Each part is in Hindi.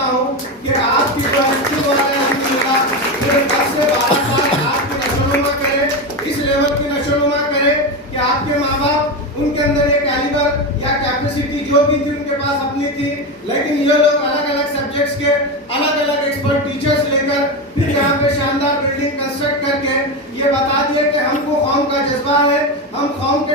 करता हूँ कि आपकी जो स्कूल वाले अल्हम्दुलिल्लाह पूरे 10 से 12 साल आपकी नशोनुमा करे, इस लेवल की नशोनुमा करे कि आपके माँ बाप उनके अंदर एक कैलिबर या कैपेसिटी जो भी थी उनके पास अपनी थी, लेकिन ये लोग अलग अलग सब्जेक्ट्स के अलग अलग एक्सपर्ट टीचर्स लेकर फिर यहाँ पे शानदार बिल्डिंग कंस्ट्रक्ट करके ये बता दिए कि हमको कौम का जज्बा है, हम कौम के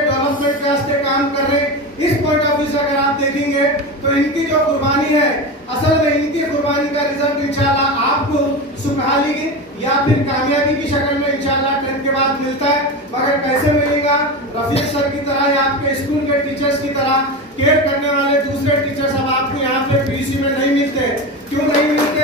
डेवलपमेंट के वास्ते काम कर रहे हैं। इस पॉइंट ऑफ व्यू से अगर आप देखेंगे तो इनकी जो कुर्बानी है, असल में इनकी कुर्बानी का रिजल्ट इंशाल्लाह आपको सुखहाली की या फिर कामयाबी की शक्ल में इंशाल्लाह 10th के बाद मिलता है। मगर कैसे मिलेगा? रफीक सर की तरह या आपके स्कूल के टीचर्स की तरह केयर करने वाले दूसरे टीचर्स अब आपको यहाँ पे पीयूसी में नहीं मिलते। क्यों नहीं मिलते?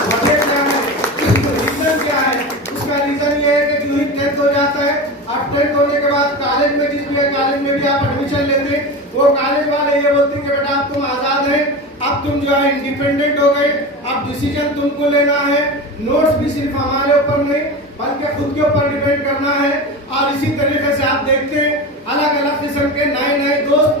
वजह क्या है? रीजन क्या है? उसका रीजन ये है कि जो ही 10th हो जाता है, अब 10th होने के बाद कॉलेज में जिस भी कॉलेज में भी आप एडमिशन लेते हैं, वो कॉलेज वाले ये बोलते हैं कि बेटा अब तुम आजाद हैं, अब तुम जो है इंडिपेंडेंट हो गए, अब डिसीजन तुमको लेना है, नोट्स भी सिर्फ हमारे ऊपर नहीं बल्कि खुद के ऊपर डिपेंड करना है। और इसी तरीके से आप देखते हैं अलग अलग किस्म के नए नए दोस्त,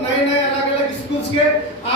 नए नए अलग अलग स्कूल्स के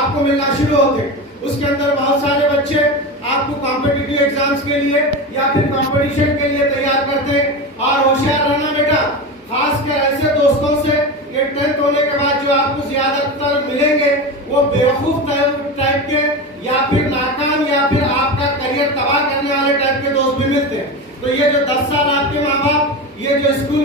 आपको मिलना शुरू होते हैं। उसके अंदर बहुत सारे बच्चे आपको कॉम्पिटिटिव एग्जाम्स के लिए या फिर कंपटीशन के लिए तैयार करते हैं। और होशियार रहना बेटा, खासकर ऐसे दोस्तों से कि 10th होने के बाद जो आपको ज्यादातर मिलेंगे वो बेवकूफ टाइप के या फिर नाकाम या फिर आपका करियर तबाह करने वाले टाइप के दोस्त भी मिलते हैं। तो ये जो 10 साल आपके माँ बाप, ये जो स्कूल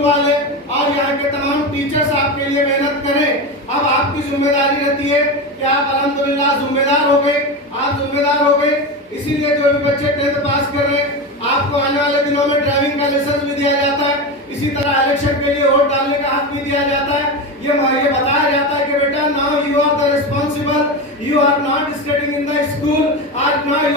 वाले और यहाँ के तमाम टीचर्स आपके लिए मेहनत करें, अब आपकी जिम्मेदारी रहती है कि आप अल्हम्दुलिल्लाह जिम्मेदार हो गए, आप जिम्मेदार हो गए। इसीलिए जो भी बच्चे 10th पास कर रहे हैं, आपको आने वाले दिनों में ड्राइविंग का लाइसेंस भी दिया जाता है। इसी तरह इलेक्शन के लिए वोट डालने का हक भी दिया जाता है। ये बताया जाता है कि बेटा now you are the responsible, you are not studying in the school और now you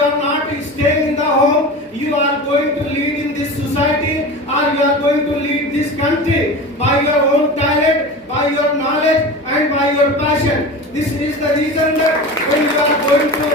are not staying in the home, you are going to lead in this society or you are going to lead this country by your own talent, by your knowledge and by your passion. This is the reason that when you are going to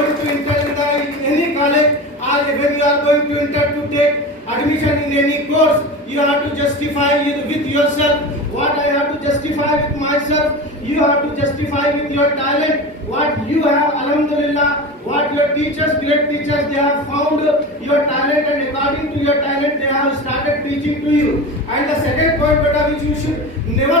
enter in any college or when you are going to enter to take admission in any course, you have to justify it with yourself. What I have to justify with myself, you have to justify with your talent. What you have, alhamdulillah, what your teachers, great teachers, they have found your talent and according to your talent they have started teaching to you. And the second point beta which you should never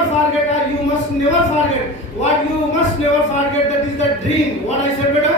forget or you must never forget, what you must never forget, that is the dream. What I said beta?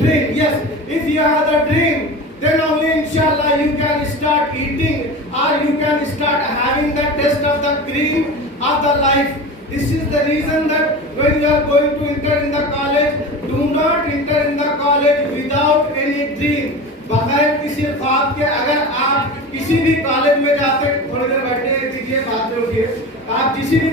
Dream. Yes. If you have the dream, then only inshallah you can start eating or you can start having the taste of the cream of the life. This is the reason that when you are going to enter in the college, do not enter in the college without any dream. बगैर किसी ख्वाब के अगर आप किसी भी कॉलेज में जाते, थोड़ी देर बैठे दीजिए, बात में उठिए, आप किसी भी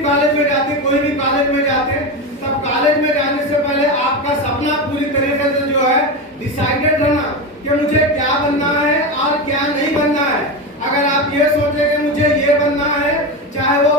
कॉलेज में जाते, कोई भी कॉलेज में जाते, तब कॉलेज में जाने से पहले आपका सपना पूरी तरीके से जो है डिसाइडेड रहना कि मुझे क्या बनना है और क्या नहीं बनना है। अगर आप ये सोचे कि मुझे ये बनना है, चाहे वो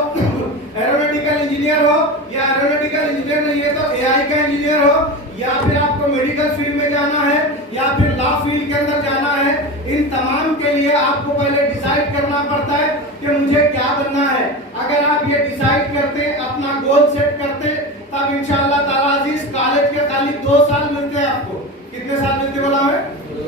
एरोनॉटिकल इंजीनियर हो या एरोनॉटिकल इंजीनियर नहीं है तो एआई का इंजीनियर हो, या फिर आपको मेडिकल फील्ड में जाना है या फिर लॉ फील्ड के अंदर जाना है, इन तमाम के लिए आपको पहले डिसाइड करना पड़ता है कि मुझे क्या बनना है। अगर आप ये डिसाइड करते, अपना गोल सेट करते, तब इंशाअल्लाह ताला अजीज कॉलेज के खाली 2 साल मिलते हैं आपको। कितने साल मिलते बोला है?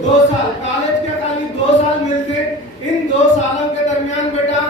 2 साल। कॉलेज के खाली 2 साल मिलते। इन 2 सालों के दरमियान बेटा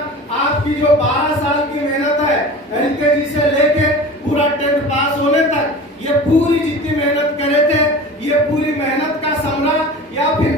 आपकी जो 12 साल की मेहनत है, एलकेजी से लेके पूरा 10th पास होने तक, ये पूरी जितनी मेहनत करे थे, ये पूरी मेहनत का समरा या फिर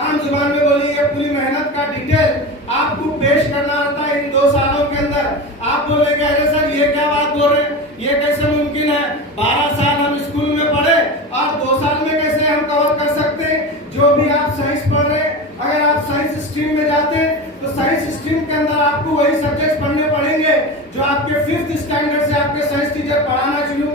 आम जुबान में बोलिए ये पूरी मेहनत का डिटेल आपको पेश करना होता है इन 2 सालों के अंदर। आप बोलेंगे अरे सर ये क्या बात बोल रहे हैं, ये कैसे मुमकिन है? 12 साल हम स्कूल में पढ़े और 2 साल में कैसे हम कवर कर सकते हैं? जो भी आप साइंस पढ़ रहे, अगर आप साइंस स्ट्रीम में जाते तो साइंस स्ट्रीम के अंदर आपको वही सब्जेक्ट पढ़ने पड़ेंगे जो आपके 5th स्टैंडर्ड से आपके साइंस टीचर पढ़ाना शुरू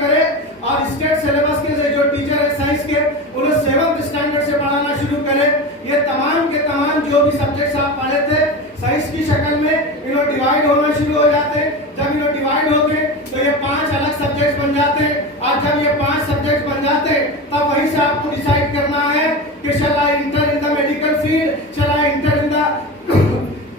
करे, और स्टेट सिलेबस के जो टीचर है साइंस के उन्हें 7th स्टैंडर्ड से पढ़ाना शुरू करे। ये तमाम के तमाम जो भी सब्जेक्ट्स आप पढ़े थे साइंस की शक्ल में, इन्हों डिवाइड होना शुरू हो जाते। जब इन्हों डिवाइड होते तो ये 5 अलग सब्जेक्ट बन जाते, और जब ये 5 सब्जेक्ट बन जाते तब वहीं से आपको डिसाइड करना है कि shall I enter in the medical field, shall I enter in the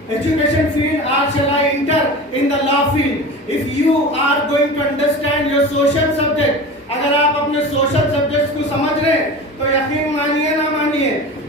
education field or shall I enter in the law field. If you are going to understand your social subject, अगर आप अपने सोशल सब्जेक्ट्स को समझ रहे हैं तो यकीन मानिए ना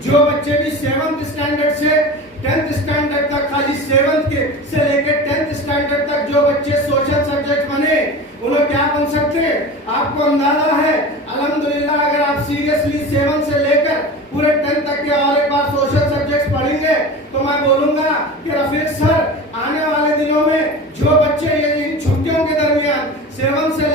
जो बच्चे भी 7th स्टैंडर्ड से 10th स्टैंडर्ड तक, खाली 7th के से लेकर 10th स्टैंडर्ड तक जो बच्चे सोशल सब्जेक्ट बने उन्हें क्या बन सकते हैं? आपको अंदाजा है अल्हम्दुलिल्लाह अगर आप सीरियसली 7 से लेकर पूरे 10 तक के और एक बार सोशल सब्जेक्ट पढ़ेंगे तो मैं बोलूंगा कि रफीक सर आने वाले दिनों में जो बच्चे ये इन छुट्टियों के दरमियान 7 से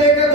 लेकर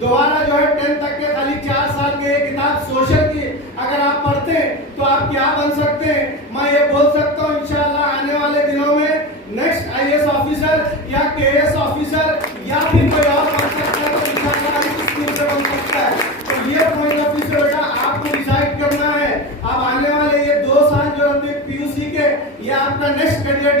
दोबारा जो है 10 तक के खाली 4 साल के किताब सोशल की अगर आप पढ़ते हैं तो आप क्या बन सकते हैं? मैं ये बोल सकता हूँ इंशाल्लाह आने वाले दिनों में नेक्स्ट आईएएस ऑफिसर या केएएस ऑफिसर या फिर कोई और बन सकता है, तो इंशाल्लाह इस स्कूल से बन सकता है। तो ये पॉइंट ऑफ व्यू से बेटा आपको डिसाइड करना है। अब आने वाले ये 2 साल जो रहते पीयूसी के, ये आपका नेक्स्ट करियर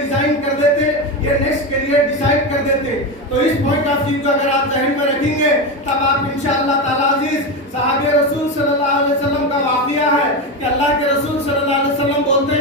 डिजाइन कर देते, ये नेक्स्ट करियर डिसाइड कर देते। तो इस पॉइंट ऑफ व्यू को अगर आप जहन में रखेंगे तब आप इंशाअल्लाह ताला अजीज साहब रसूल सल्लल्लाहु अलैहि वसल्लम का वाकया है कि अल्लाह के रसूल सल्लल्लाहु अलैहि वसल्लम बोलते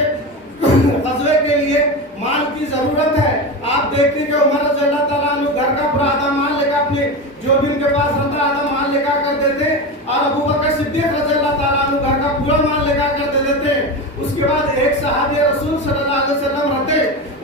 ग़ज़वे के लिए माल की जरूरत है। आप देखते कि उमर रज़ियल्लाहु ताला अन्हु घर का पूरा आधा माल लेकर अपने जो भी उनके पास रहता आधा माल लेकर कर देते और अबू बकर सिद्दीक रज़ियल्लाहु ताला अन्हु घर का पूरा माल लेकर कर दे देते। उसके बाद एक सहाबी रसूल सल्लल्लाहु अलैहि वसल्लम रहते,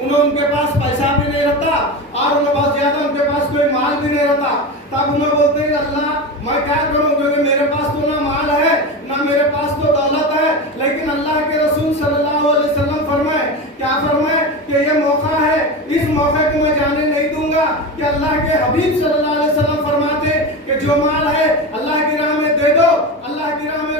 उन्हें उनके पास पैसा भी नहीं रहता और उन्हें बहुत ज्यादा उनके पास कोई माल भी नहीं रहता। तब उन्हें बोलते हैं अल्लाह मैं क्या करूं, क्योंकि मेरे पास तो ना माल है ना मेरे पास तो दौलत है। लेकिन अल्लाह के रसूल सल्लल्लाहु अलैहि वसल्लम फरमाए, क्या फरमाए कि ये मौका है, इस मौके को मैं जाने नहीं दूंगा कि अल्लाह के हबीब सल्लल्लाहु अलैहि वसल्लम फरमाते कि जो माल है अल्लाह की राह में दे दो, अल्लाह की राह में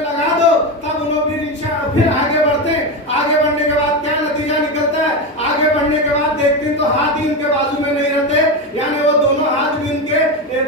लगा दो। तब उन्होंने फिर इंशाअल्लाह फिर आगे बढ़ते, आगे बढ़ने के बाद क्या नतीजा निकलता है? आगे बढ़ने के बाद देखते हैं तो हाथ ही उनके बाजू में नहीं रहते, यानी वो दोनों हाथ भी उनके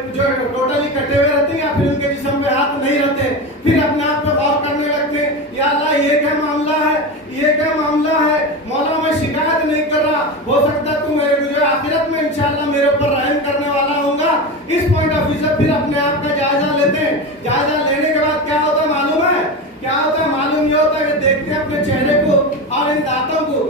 जो टोटली कटे हुए रहते हैं या फिर उनके जिस्म पे हाथ नहीं रहते। फिर अपने आप पे गौर करने लगते हैं, या अल्लाह ये क्या मामला है, ये क्या मामला है? मौला मैं शिकायत नहीं कर रहा, हो सकता है तू मेरे गुजरे आखिरत में इंशाअल्लाह मेरे ऊपर रहम करने वाला होगा। इस पॉइंट ऑफ व्यू से फिर अपने आप का जायजा लेते हैं। जायजा लेने के बाद क्या होता है मालूम है? क्या होता है मालूम? ये होता है कि देखते हैं अपने चेहरे को और इन दांतों को।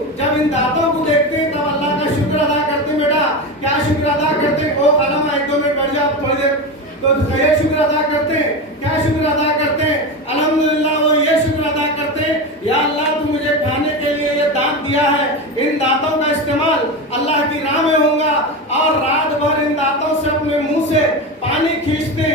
जब इन दांतों को देखते हैं तब अल्लाह का शुक्र अदा करते हैं। बेटा क्या शुक्र अदा करते हैं? ओ कलम 1-2 मिनट बैठ जाओ थोड़ी देर। तो ये शुक्र अदा करते हैं, क्या शुक्र अदा करते हैं? अल्हम्दुलिल्लाह वो ये शुक्र अदा करते हैं, या अल्लाह तू मुझे खाने के लिए ये दांत दिया है, इन दांतों का इस्तेमाल अल्लाह की राह में होगा। और रात भर इन दांतों से अपने मुंह से पानी खींचते।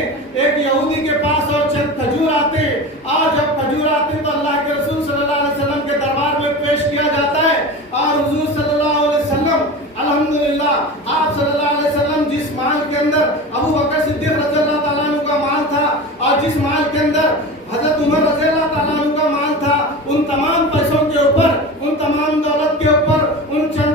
एक यहूदी के पास और चंद खजूर आते, और जब खजूर आते तो अल्लाह के रसूल सल्लल्लाहु अलैहि वसल्लम के दरबार में पेश किया जाता है। और हुजूर सल्लल्लाहु अलैहि वसल्लम अल्हम्दुलिल्लाह आप सल्लल्लाहु अलैहि वसल्लम जिस माल के अंदर अबू बकर सिद्दीक रज़ियल्लाहु ताला अन्हु का माल था और जिस माल के अंदर हजरत उमर रज़ियल्लाहु ताला अन्हु का माल था, उन तमाम पैसों के ऊपर, उन तमाम दौलत के ऊपर उन चंद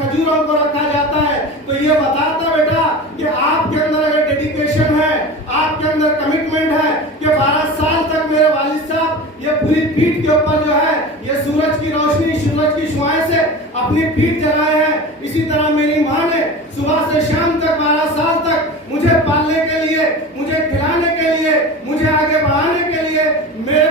खजूरों को रखा जाता है। तो ये बताता बेटा कि आपके अंदर अगर डेडिकेशन है, आपके अंदर कमिटमेंट है कि 12 साल तक मेरे वालिद साहब ये पूरी पीठ के ऊपर जो है ये सूरज की रोशनी, सूरज की शुआएं से अपनी पीठ जलाए हैं। इसी तरह मेरी माँ ने सुबह से शाम तक 12 साल तक मुझे पालने के लिए, मुझे खिलाने के लिए, मुझे आगे बढ़ाने के लिए, मेरे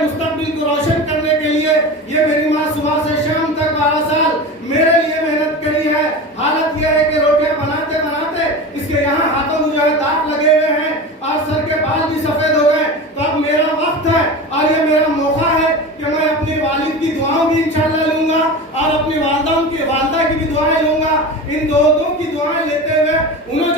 मुस्तकबिल को रोशन करने के लिए ये मेरी माँ सुबह से शाम तक 12 साल मेरे लिए मेहनत करी है। हालत यह है कि रोटियां बनाते बनाते इसके यहाँ हाथों में जो है दांत लगे हुए हैं और सर के बाल भी सफेद हो गए। तो अब मेरा वक्त है और ये मेरा मौका है कि मैं अपने वालिद की दुआओं भी इंशाअल्लाह लूंगा और अपनी वालदा की भी दुआएं लूंगा। इन दोनों की दुआएं लेते हुए उन्होंने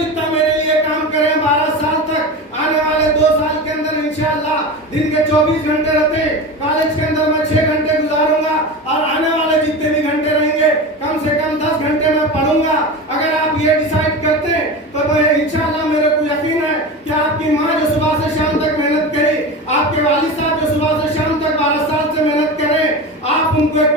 जितना मेरे लिए काम करे 12 साल तक, आने वाले 2 साल के अंदर इंशाअल्लाह दिन के 24 घंटे रहते, कॉलेज के अंदर मैं 6 घंटे गुजारूंगा और आने वाले जितने भी घंटे रहेंगे कम से कम 10 घंटे मैं पढ़ूंगा। अगर आप ये डिसाइड करते हैं तो मैं इंशाअल्लाह मेरे को यकीन है कि आपकी माँ जो सुबह से शाम तक मेहनत करी, आपके वालिद साहब जो सुबह से शाम तक 12 साल से मेहनत करें, आप उनको एक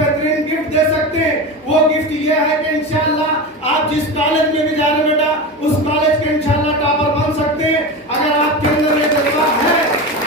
बेहतरीन गिफ्ट दे सकते हैं। वो गिफ्ट ये है कि इंशाअल्लाह आप जिस कॉलेज में भी जा रहे बेटा उस कॉलेज के इंशाअल्लाह टॉपर बन सकते हैं। अगर आपके अंदर ये जज्बा है,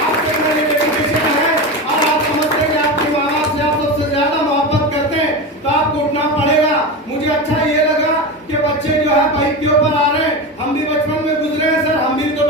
आपके अंदर ये डेडिकेशन है और आप समझते हैं कि आपके माँ बाप से आप सबसे ज्यादा मोहब्बत करते हैं तो आपको उठना पड़ेगा। मुझे अच्छा ये लगा कि बच्चे जो है बाइक के ऊपर आ रहे हैं। हम भी बचपन में गुजरे हैं सर, हम भी तो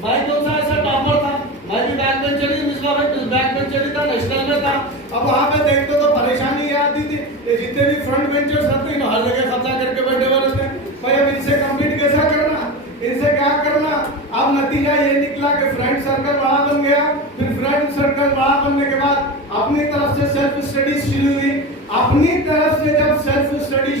भाई कौन सा ऐसा टॉपर था, भाई भी बैक बेंचर ही, मिसवा भाई बैक बेंचर ही था, नेशनल में था। अब वहाँ पे देखते तो परेशानी ये आती थी, ये जितने भी फ्रंट बेंचर्स रहते हैं हर जगह खर्चा करके बैठे हुए रहते हैं। भाई अब इनसे कम्पीट कैसा करना, इनसे क्या करना? अब नतीजा ये निकला कि फ्रेंड सर्कल बड़ा बन गया। फिर फ्रेंड सर्कल बड़ा बनने के बाद अपनी तरफ से सेल्फ स्टडी शुरू हुई, अपनी तरफ से जब सेल्फ स्टडी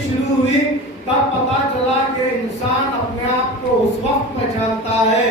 शुरू हुई तब पता चला कि इंसान अपने आप को उस वक्त पहचानता है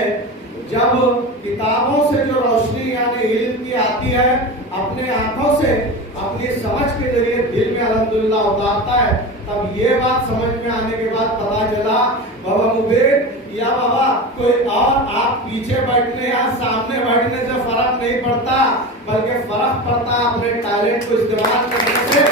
जब किताबों से जो रोशनी यानी इल्म की आती है, अपने आंखों से अपनी समझ के जरिए दिल में अल्हम्दुलिल्लाह उतारता है। तब ये बात समझ में आने के बाद पता चला बाबा मुबीन या बाबा कोई और आप पीछे बैठने या सामने बैठने से फर्क नहीं पड़ता, बल्कि फर्क पड़ता अपने टैलेंट को इस्तेमाल करने से,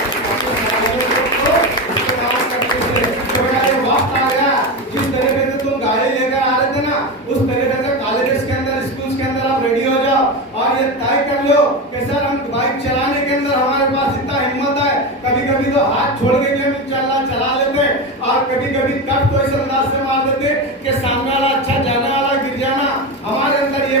अपने टैलेंट को इस्तेमाल करने से। तो ये वक्त आ गया जिस तरीके से तुम गाड़ी लेकर आ रहे थे ना, उस तरीके से कॉलेजेस के अंदर, स्कूल्स के अंदर आप रेडी हो जाओ और ये तय कर लो कि सर हम बाइक चलाने के अंदर हमारे पास इतना हिम्मत है, कभी कभी तो हाथ छोड़ के भी हम इंशाल्लाह चला लेते और कभी कभी कट तो इस अंदाज से मार देते कि सामने वाला अच्छा जाने वाला गिर जाना। हमारे अंदर ये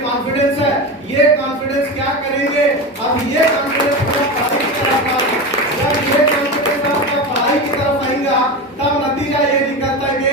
कॉन्फिडेंस है। ये कॉन्फिडेंस क्या करेंगे? अब ये कॉन्फिडेंस पढ़ाई की तरफ आएगा। जब ये कॉन्फिडेंस आपका पढ़ाई की तरफ आएगा तब नतीजा ये निकलता है कि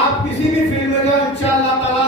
आप किसी भी फील्ड में जो इंशाल्लाह ताला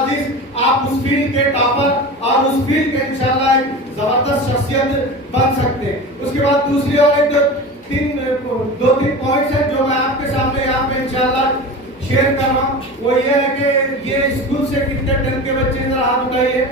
आप उस फील्ड के टॉपर और उस फील्ड के इंशाल्लाह एक जबरदस्त शख्सियत बन सकते हैं। उसके बाद दूसरी और एक दो तीन पॉइंट्स हैं जो मैं आपके सामने यहाँ पे इंशाल्लाह शेयर कर रहा हूँ। वो ये है कि ये स्कूल से कितने टन के बच्चे इधर हाथ उठाइए,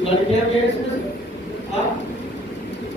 लड़कियां भी इसमें आप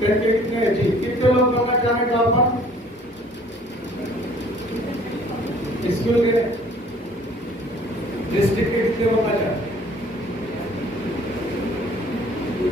करके कितने जी कितने लोग बनना चाहने टॉपर स्कूल के डिस्ट्रिक्ट के कितने बनना चाहते?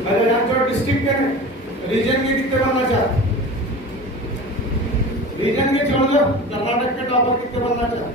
अरे आप जो डिस्ट्रिक्ट के रीजन के कितने बनना चाहते? रीजन के छोड़ दो, कर्नाटक के टॉपर कितने बनना चाहते?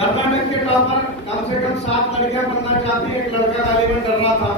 कर्नाटक के टॉपर कम से कम 7 लड़कियां बनना चाहती है, एक लड़का गालिबन डर रहा था।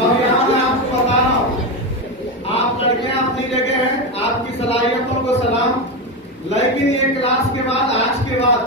और यहाँ मैं आपको बता रहा हूँ, आप लड़कियां अपनी जगह हैं, आपकी सलाहियतों को सलाम, लेकिन ये क्लास के बाद, आज के बाद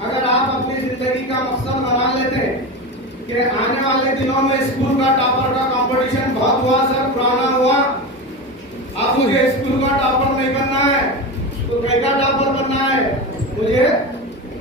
अगर आप अपनी जिंदगी का मकसद बना लेते हैं कि आने वाले दिनों में स्कूल का टॉपर का कंपटीशन बहुत हुआ सर, पुराना हुआ, अब मुझे स्कूल का टॉपर नहीं बनना है तो कहीं का टॉपर बनना है, मुझे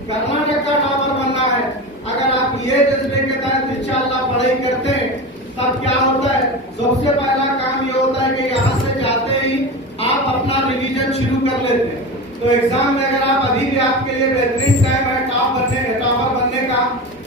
कर्नाटक का टॉपर बनना है। अगर आप ये जज्बे के तहत इंशाअल्लाह पढ़ाई करते हैं तब क्या होता है? सबसे पहला काम ये होता है कि यहाँ से जाते ही आप अपना रिवीजन शुरू कर लेते हैं। तो एग्जाम में अगर आप अभी भी आपके लिए बेहतरीन टाइम है टॉपर बनने का,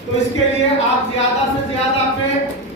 तो इसके लिए आप ज्यादा से ज्यादा अपने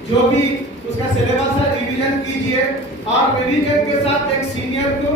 जो भी उसका सिलेबस है रिवीजन कीजिए और रिवीजन के साथ एक सीनियर को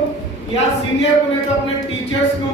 या सीनियर को नहीं तो अपने टीचर्स को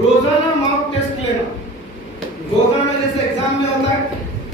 रोजाना मॉक टेस्ट लेना। रोजाना जैसे एग्जाम में होता है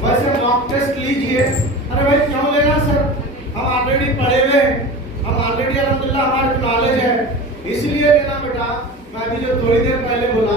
वैसे मॉक टेस्ट लीजिए। अरे भाई क्यों लेना सर, हम ऑलरेडी पढ़े हुए हैं, हम ऑलरेडी अल्हम्दुलिल्लाह हमारे नॉलेज है, इसलिए लेना बेटा। मैं अभी जो थोड़ी देर पहले बोला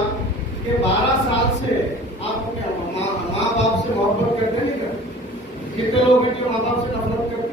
कि 12 साल से आप अपने माँ बाप से मोहब्बत करते नहीं करते? कितने लोग हैं जो माँ बाप से नफरत करते?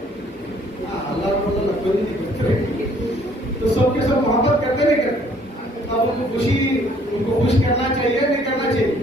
अल्लाह को नहीं करते, तो सबके सब मोहब्बत करते नहीं करते? अब उनको खुश करना चाहिए नहीं करना चाहिए?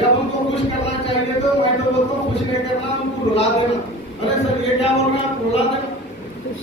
जब उनको खुश करना चाहिए तो मैं तो बोलता हूँ खुश नहीं करना, उनको रुला देना। अरे सर ये क्या बोल रहे हैं आप, रुला देना?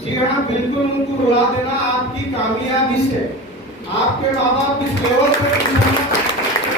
जी हाँ बिल्कुल, उनको रुला देना आपकी कामयाबी से। आपके माँ बाप इस लेवल पे,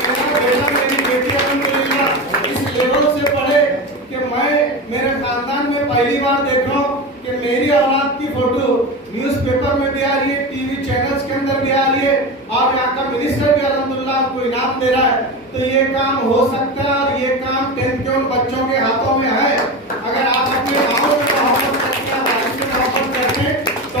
मेरा बेटा मेरी बेटी अल्हम्दुलिल्लाह इस लेवल से पढ़े कि मैं मेरे खानदान में पहली बार देख रहा हूँ कि मेरी औलाद की फोटो न्यूज़पेपर में भी आ रही है, टीवी चैनल्स के अंदर भी आ रही है और यहाँ का मिनिस्टर भी अल्हम्दुलिल्लाह को इनाम दे रहा है। तो ये काम हो सकता है और ये काम 10th के उन बच्चों के हाथों में है। अगर आप अपने गाँव में मोहब्बत करते हैं, भारत से मोहब्बत करते हैं, तो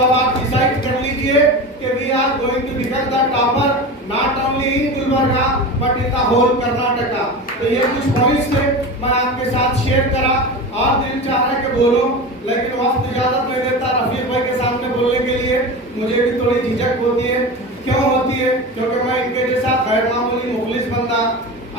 आप डिसाइड कर लीजिए कि we are going to become the topper not only in Gulbarga but in the whole Karnataka. तो ये कुछ पॉइंट्स थे मैं आपके साथ शेयर करा और दिल चाह रहा है कि बोलूं, लेकिन वक्त इजाजत नहीं देता रफीक भाई के सामने बोलने के लिए। मुझे भी थोड़ी झिझक होती है। क्यों होती है? क्योंकि मैं इनके जैसा गैर मामूली मुखलिस बंदा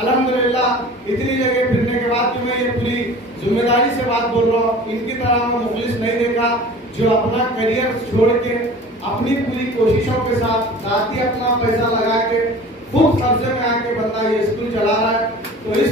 अल्हम्दुलिल्लाह इतनी जगह फिरने के बाद भी मैं ये पूरी जिम्मेदारी से बात बोल रहा हूँ। इनकी तरह मैं मुखलिस नहीं देखा जो अपना करियर छोड़ के अपनी पूरी कोशिशों के साथ साथ ही अपना पैसा लगा के खूब खर्चे में आके बंदा ये स्कूल चला रहा है। तो इस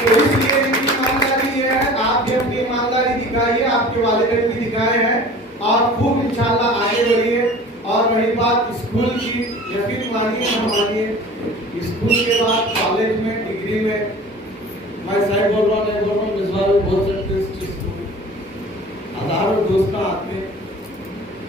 तो इसलिए इनकी ईमानदारी ये है, आप भी अपनी ईमानदारी दिखाइए, आपके वालिदैन भी दिखाए हैं और खूब इंशाल्लाह आगे बढ़िए। और रही बात स्कूल की, यकीन मानिए न मानिए स्कूल के बाद कॉलेज में, डिग्री में, मैं सही बोल रहा हूँ नहीं बोल रहा हूँ, इस बार भी बहुत से हजारों दोस्त आते हैं,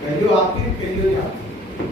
कईयों आते हैं कईयों जाते हैं,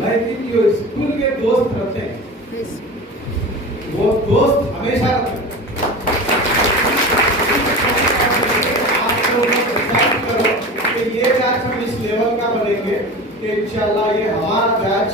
लेकिन जो स्कूल के दोस्त रहते हैं वो दोस्त हमेशा रहते हैं। आप लोग डिसाइड करो कि ये बैच हम इस लेवल का बनेंगे कि इंशाल्लाह ये हमारा बैच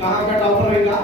कहाँ का टॉपर रहेगा,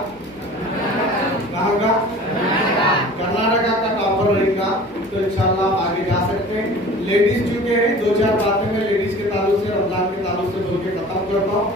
कहाँ का, कर्नाटका का टॉपर रहेगा। तो इंशाल्लाह आप आगे जा सकते हैं। लेडीज चुके हैं, दो चार बातें मैं लेडीज के ताल्लुक से, रमजान के ताल्लुक से बोल के खत्म करता हूँ।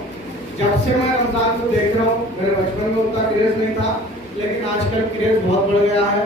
जब से मैं रमजान को देख रहा हूँ, मेरे बचपन में उतना क्रेज नहीं था, लेकिन आजकल क्रेज बहुत बढ़ गया है।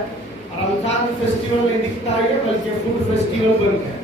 रमजान फेस्टिवल नहीं दिखता है बल्कि फूड फेस्टिवल बन गया।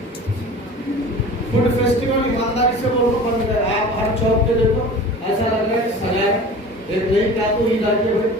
फूड फेस्टिवल ईमानदारी से बोल रहा बन गया। आप हर चौक पे देखो ऐसा लग रहा है सजा एक नहीं क्या तो ईद आके भाई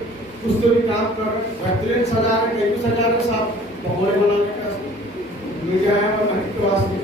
कुछ तो भी काम कर रहे हैं, बेहतरीन सजा रहे, कहीं भी सजा रहे, साहब पकौड़े बनाने का मीडिया है के वास्ते,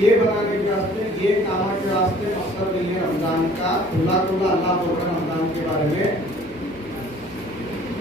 ये बनाने के वास्ते, ये काम के वास्ते मकसद नहीं है रमजान का। खुला खुला अल्लाह बोल रहा है रमजान के बारे में,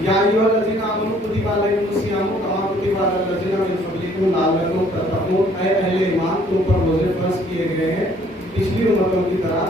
या अय्युहल्लज़ीना आमनू कुतिबा अलैकुमुस सियामु कमा कुतिबा अलल लज़ीना मिन क़ब्लिकुम लअल्लकुम तत्तक़ून। ऐ अहले ईमान, तुम पर रोजे फर्ज किए गए हैं पिछली उम्मतों की तरह,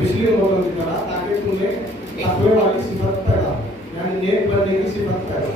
पिछली उम्मतों की तरह, ताकि तुम्हें तक़वे वाली सिफत पैदा, यानी नेक बनने की सिफत पैदा।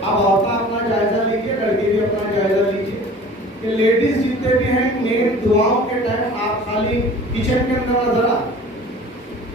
अब औरतें अपना जायजा लीजिए, लड़के भी अपना जायजा लीजिए कि लेडीज जितने भी हैं, नेक दुआओं के टाइम आप खाली किचन के अंदर नजर आ,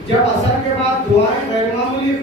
जब असर के बाद दुआएं गैर मामूली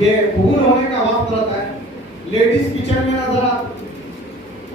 ये कबूल होने का वक्त रहता है, लेडीज किचन में नजर आ,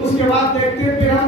उसके बाद देखते फिर हम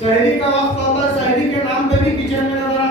सहरी का वक्त होता है, सहरी के नाम पे भी किचन में नजर आ,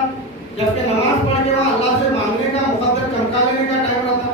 जबकि नमाज पढ़ के वहाँ अल्लाह से मांगने का, मुकद्दर चमका लेने का टाइम रहता।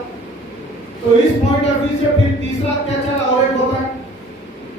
तो इस पॉइंट ऑफ व्यू से फिर तीसरा अत्याचार और एक होता है,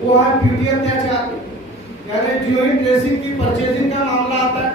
वो है ब्यूटी अत्याचार, यानी ज्वेलरी ड्रेसिंग की परचेजिंग का मामला आता है।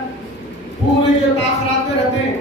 पूरे जो ताखराते रहते हैं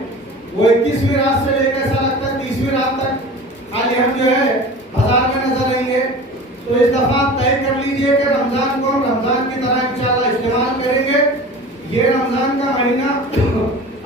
वो 21वीं रात से लेकर ऐसा लगता है 30वीं रात तक खाली हम जो है बाजार में नजर रहेंगे। तो इस दफा तय कर लीजिए कि रमजान को रमजान की तरह इंशाल्लाह इस्तेमाल करेंगे। ये रमजान का महीना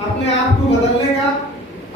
अपने आप को बदलने का,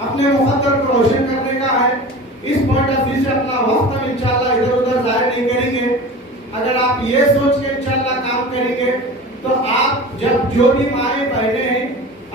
अपने मुकद्दर को रोशन करने का है। इस पॉइंट ऑफ व्यू से अपना वक्त हम इंशाल्लाह इधर उधर जाया नहीं करेंगे। अगर आप ये सोच के इंशाल्लाह काम करेंगे तो आप जब जो भी माएँ बहनें हैं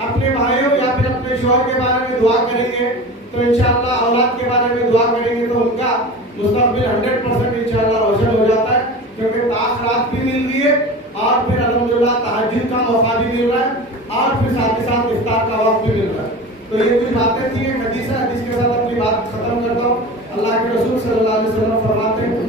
अपने भाइयों या फिर अपने शौहर के बारे में दुआ करेंगे तो इंशाल्लाह औलाद के बारे में दुआ करेंगे तो उनका मुस्तकबिल 100% इंशाल्लाह रोशन हो जाता है, क्योंकि ताख़रात भी मिल रही है और फिर अल्हम्दुलिल्लाह तहज्जुद का मौका भी मिल रहा है और फिर साथ ही साथ इफ्तार का वक्त भी मिल रहा है। तो ये कुछ बातें थी, हदीस है, हदीस के साथ अपनी बात खत्म करता हूँ। अल्लाह के रसूल सल्लल्लाहु अलैहि वसल्लम फरमाते हैं,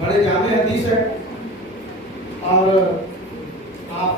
बड़े जामे हदीस है, और आप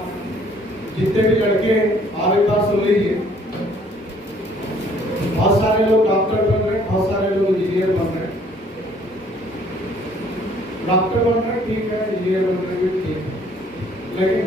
जितने भी लड़के और एक बार सुन लीजिए, बहुत सारे लोग डॉक्टर बन रहे हैं, बहुत सारे लोग इंजीनियर बन रहे हैं। डॉक्टर बन रहे हैं ठीक है, इंजीनियर बन रहे हैं ठीक है, लेकिन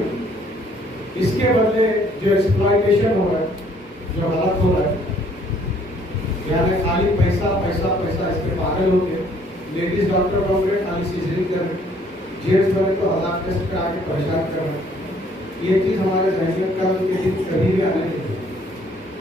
इसके बदले जो एक्सप्लॉयटेशन हो रहा है, जो गलत हो रहा है, यानी खाली पैसा पैसा पैसा, इसके पागल होके लेडीज डॉक्टर बन रहे, खाली सीजरिंग कर रहे, जेंट्स बने तो हजार टेस्ट करा के परेशान कर रहे। ये चीज़ हमारे जहनियत का कभी भी आने नहीं चाहिए।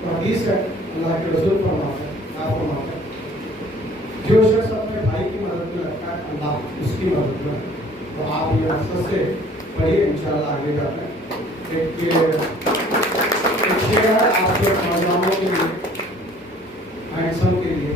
तो हदीस है, अल्लाह के रसूल फरमाते हैं, आप फरमाते हैं, जो शख्स अपने भाई की मदद में लगता है अल्लाह उसकी मदद में। तो आप ये मकसद से पढ़िए, इंशाल्लाह आगे जाते हैं। एक शेर है आपके नौजवानों के लिए, हैंडसम के लिए,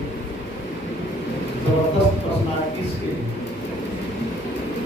जबरदस्त पर्सनालिटीज के लिए,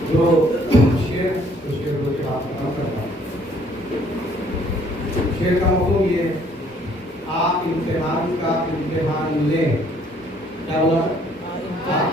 जो शेर तो शेर की बात खत्म करता हूँ। शेर का मफहूम ये, आप इम्तिहान का इम्तिहान लें, क्या बोला? आप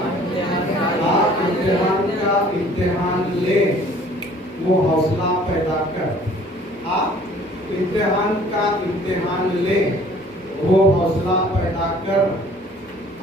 इम्तिहान का इम्तिहान लें, वो हौसला पैदा कर। आप इम्तिहान का इम्तिहान लें, वो हौसला पैदा कर।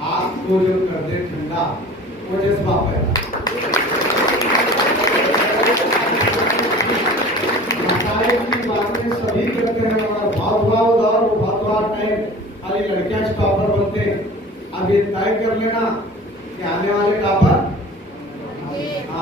आपको जो कर दे ठंडा, वो जज्बा पैदा। की बातें सभी करते हैं, मगर भाव दौर वो भाव टाइम खाली लड़कियां टॉपर बनते हैं। अब ये तय कर लेना कि आने वाले टॉपर,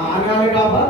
आने वाले टॉपर,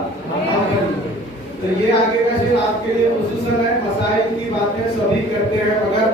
तो ये आगे का शेर आपके लिए खुसूसन है। मसाइल की बातें सभी करते हैं, मगर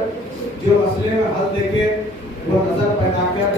जो मसले में हल देके वो नजर पैदा कर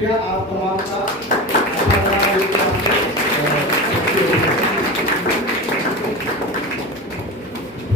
शुक्रिया आप तमाम का।